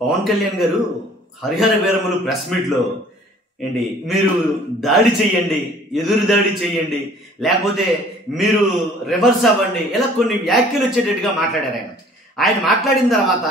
పవన్ కళ్యాణ్ గారు హరిహర వీరములు ప్రెస్ మీట్లో ఏంటి మీరు దాడి చెయ్యండి, ఎదురు దాడి చెయ్యండి, లేకపోతే మీరు రివర్స్ అవ్వండి, ఇలా కొన్ని వ్యాఖ్యలు వచ్చేటట్టుగా మాట్లాడారు. ఆయన మాట్లాడిన తర్వాత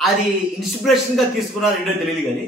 అది ఇన్స్పిరేషన్గా తీసుకున్నారో ఏంటో తెలియదు, కానీ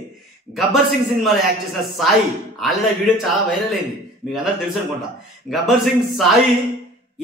గబ్బర్ సింగ్ సినిమాలో యాక్ట్ చేసిన సాయి, ఆల్రెడీ ఆ వీడియో చాలా వైరల్ అయింది, మీకు అందరూ తెలుసు అనుకుంటా. గబ్బర్ సింగ్ సాయి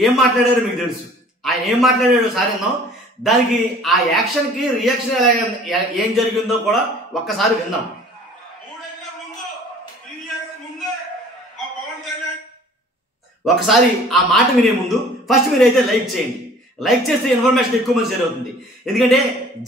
ఏం మాట్లాడారో మీకు తెలుసు. ఆయన ఏం మాట్లాడాడో సారి అన్నాం, దానికి ఆ యాక్షన్కి రియాక్షన్ ఏం జరిగిందో కూడా ఒక్కసారి విందాం. ఒకసారి ఆ మాట వినే ముందు ఫస్ట్ మీరైతే లైక్ చేయండి. లైక్ చేస్తే ఇన్ఫర్మేషన్ ఎక్కువ మంది షేర్ అవుతుంది. ఎందుకంటే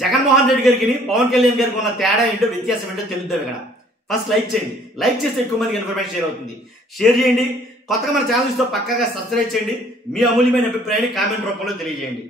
జగన్మోహన్ రెడ్డి గారికి పవన్ కళ్యాణ్ గారికి ఉన్న తేడా ఏంటో, వ్యత్యాసం ఏంటో తెలుద్దాం ఇక్కడ. ఫస్ట్ లైక్ చేయండి. లైక్ చేస్తే ఎక్కువ మందికి ఇన్ఫర్మేషన్ షేర్ అవుతుంది. షేర్ చేయండి. కొత్తగా మన ఛానల్ తో పక్కగా సబ్స్క్రైబ్ చేయండి. మీ అమూల్యమైన అభిప్రాయాన్ని కామెంట్ రూపంలో తెలియజేయండి.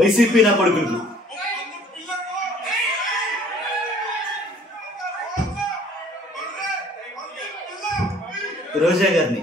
వైసీపీ నా కొడుకులకు రోజా గారిని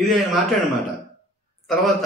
ఇది ఆయన మాట్లాడమాట. తర్వాత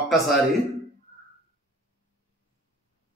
ఒక్కసారి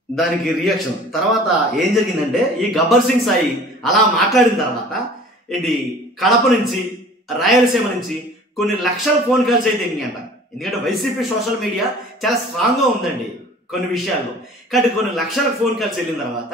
దానికి రియాక్షన్. తర్వాత ఏం జరిగిందంటే, ఈ గబ్బర్ సింగ్ సాయి అలా మాట్లాడిన తర్వాత ఏంటి కడప నుంచి రాయలసీమ నుంచి కొన్ని లక్షల ఫోన్ కాల్స్ అయితే ఎన్నికంట. ఎందుకంటే వైసీపీ సోషల్ మీడియా చాలా స్ట్రాంగ్గా ఉందండి కొన్ని విషయాల్లో. కాబట్టి కొన్ని లక్షల ఫోన్ కాల్స్ వెళ్ళిన తర్వాత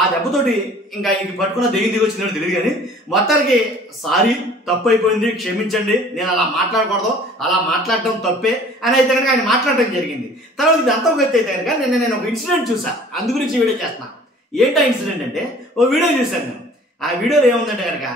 ఆ దెబ్బతోటి ఇంకా ఇంక పట్టుకున్న దెయ్యం దిగి వచ్చినట్టు తెలియదు, కానీ మొత్తానికి సారీ, తప్పు అయిపోయింది, క్షమించండి, నేను అలా మాట్లాడకూడదు, అలా మాట్లాడటం తప్పే అని అయితే కనుక ఆయన మాట్లాడటం జరిగింది. తర్వాత ఇది అంత వ్యక్తి అయితే కనుక నేను ఒక ఇన్సిడెంట్ చూసా, అందు గురించి వీడియో చేస్తున్నా. ఏంటా ఇన్సిడెంట్ అంటే, ఓ వీడియో చూశాను నేను. ఆ వీడియోలో ఏముందంటే కనుక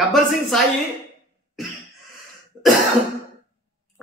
గబ్బర్ సింగ్ సాయి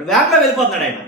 వ్యాన్లో వెళ్ళిపోతున్నాడు. ఆయన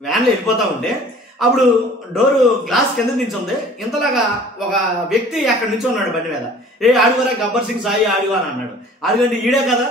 వ్యాన్లో వెళ్ళిపోతా ఉంటే అప్పుడు డోరు గ్లాస్ కింద నించుంది. ఇంతలాగా ఒక వ్యక్తి అక్కడ నుంచి ఉన్నాడు బండి మీద. ఆడుకోరా గబ్బర్ సింగ్ సాయి ఆడుగో అని అన్నాడు. ఆడుగండి ఈడే కదా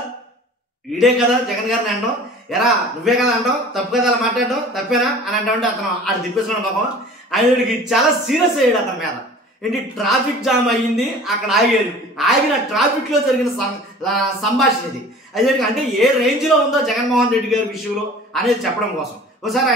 జగన్ గారిని అంటాం, ఎరా నువ్వే కదా అంటాం, తప్పు కదా అలా మాట్లాడటం, తప్పేనా అని అంటామంటే అతను ఆడు తిప్పేస్తున్నాడు పాపం. ఆయనకి చాలా సీరియస్ అయ్యాడు అతని మీద. ఏంటి ట్రాఫిక్ జామ్ అయ్యింది, అక్కడ ఆగాడు. ఆగిన ట్రాఫిక్ లో జరిగిన సంభాషణ ఇది. అది అంటే ఏ రేంజ్ లో ఉందో జగన్మోహన్ రెడ్డి గారి విషయంలో అనేది చెప్పడం కోసం ఒకసారి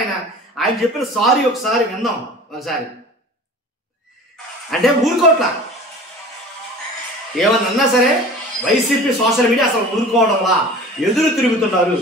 ఆయన చెప్పిన సారీ ఒకసారి విందాం. ఒకసారి అంటే ఊరుకోట్ల ఏమన్నా సరే వైసీపీ సోషల్ మీడియా అసలు ఊరుకోవడంలా ఎదురు తిరుగుతున్నారు.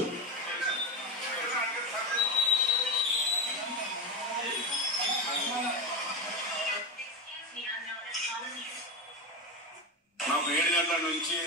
నాకు 7 గంటల నుంచి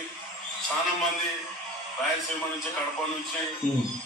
చాలా మంది రాయలసీమ నుంచి, కడప నుంచి,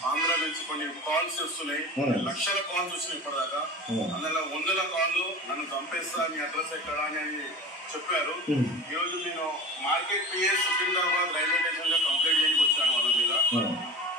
ఆంధ్ర నుంచి కొన్ని కాల్స్ వస్తున్నాయి. లక్షల కాల్స్ వచ్చినాయి ఇప్పటిదాకా. అందులో 100 కాళ్ళు నన్ను చంపేస్తా, మీ అడ్రస్ ఎక్కడ అని చెప్పారు. ఈ రోజు నేను market PS Secunderabad railway station లో కంప్లైంట్ చేయడానికి వచ్చాను వాళ్ళ మీద.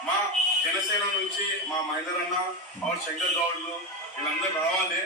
మా జనసేన నుంచి మా మహేందర్ అన్న, ఆవిడ శంకర్ గౌడ్లు వీళ్ళందరూ రావాలి.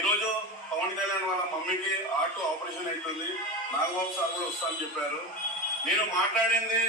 ఈరోజు పవన్ కళ్యాణ్ వాళ్ళ మమ్మీకి ఆటో ఆపరేషన్ అవుతుంది, నాగబాబు సార్ కూడా వస్తా అని చెప్పారు. నేను మాట్లాడింది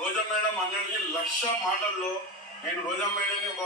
రోజా మేడం అన్నది 1,00,000 మాటల్లో నేను రోజా మేడం ఒక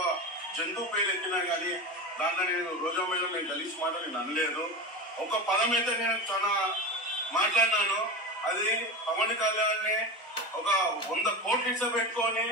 జంతువు పేరు ఎత్తినా కానీ దాంట్లో నేను రోజా మేడం నేను గలీజ్ మాట నేను అనలేదు. ఒక పదం అయితే నేను చాలా మాట్లాడినాను. అది పవన్ కళ్యాణ్ ఒక 100 కోట్లు ఇచ్చబెట్టుకొని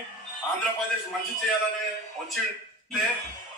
ఆంధ్రప్రదేశ్ మంచి చేయాలని వచ్చింటే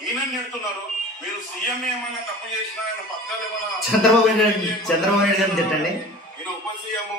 ఈయన నెడుతున్నారు. మీరు సీఎం ఏమైనా తప్పు చేసినా ఆయన పక్కన ఏమైనా చంద్రబాబు నాయుడు గారిని తిట్టండి, ఈయన ఉప సీఎం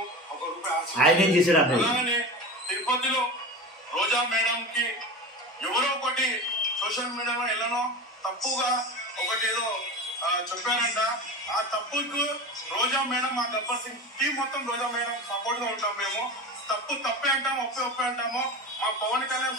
ఆయన చేశాడు. అలానే తిరుపతిలో రోజా మేడం కి ఎవరో ఒకటి సోషల్ మీడియాలో ఎలానో తప్పుగా ఒకటి ఏదో చెప్పారంట. ఆ తప్పుకు రోజా మేడం, మా గబ్బర్ సింగ్ టీం మొత్తం రోజా మేడం సపోర్ట్ గా ఉంటాం. మేము తప్పు తప్పే అంటాం, ఒప్పే అంటాము.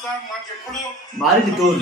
సార్ మాకు ఎప్పుడు మారింది టోన్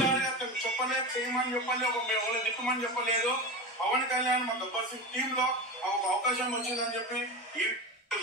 చెప్పలేదు, చేయమని చెప్పలేదు, ఒక దిక్కుమని చెప్పలేదు. పవన్ కళ్యాణ్ మా గబ్బర్ సింగ్ టీమ్ లో ఒక అవకాశం వచ్చిందని చెప్పి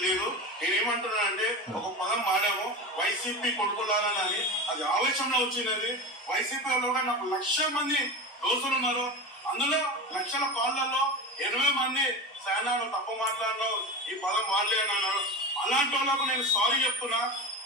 లేదు. నేనేమంటున్నానంటే ఒక పదం మాడాము, వైసీపీ కొడుకులారని. అది ఆవేశంలో వచ్చినది. వైసీపీ వాళ్ళు కూడా నాకు 1,00,000 మంది దోస్తులు ఉన్నారు. అందులో లక్షల కాళ్ళలో 80 మంది సేనాలు తప్పు మాట్లాడినావు, ఈ పదం మాట్లాడినారు. అలాంటి వాళ్ళకు నేను సారీ చెప్తున్నా.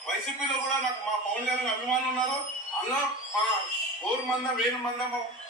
వైసీపీలో కూడా నాకు మా పవన్ కళ్యాణ్ అభిమానులు ఉన్నారు. అందులో మా 4 మంది 1000 మంది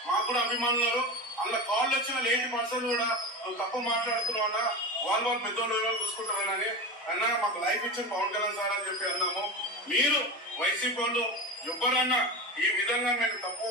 మాకు కూడా అభిమానులు ఉన్నారు. అందులో కాళ్ళు వచ్చిన 80% కూడా నువ్వు తప్పు మాట్లాడుతున్నావు అన్న. వాళ్ళు పెద్దోళ్ళు చూసుకుంటారని అన్న. మాకు లైఫ్ ఇచ్చిన పవన్ కళ్యాణ్ సార్ అని చెప్పి అన్నాము. మీరు వైసీపీ వాళ్ళు ఎవరన్నా ఈ విధంగా నేను తప్పు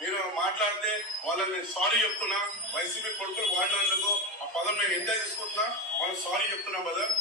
మీరు మాట్లాడితే వాళ్ళని నేను సారీ చెప్తున్నా. వైసీపీ కొడుకులు వాడినందుకు ఆ పదం నేను ఎంజాయ్ చేసుకుంటున్నా. వాళ్ళకి సారీ చెప్తున్నా బ్రదర్.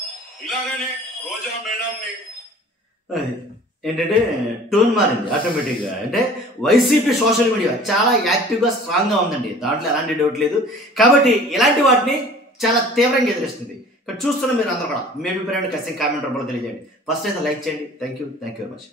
ఇలాగనే రోజా మేడం ని ఏంటంటే టోన్ మారింది ఆటోమేటిక్గా. అంటే వైసీపీ సోషల్ మీడియా చాలా యాక్టివ్గా స్ట్రాంగ్గా ఉందండి, దాంట్లో ఎలాంటి డౌట్ లేదు. కాబట్టి ఇలాంటి వాటిని చాలా తీవ్రంగా ఎదురిస్తుంది. ఇక్కడ చూస్తున్న మీరు అందరూ కూడా మీ అభిప్రాయాన్ని ఖచ్చితంగా కామెంట్ రూపంలో తెలియజేయండి. ఫస్ట్ అయితే లైక్ చేయండి. Thank you very much.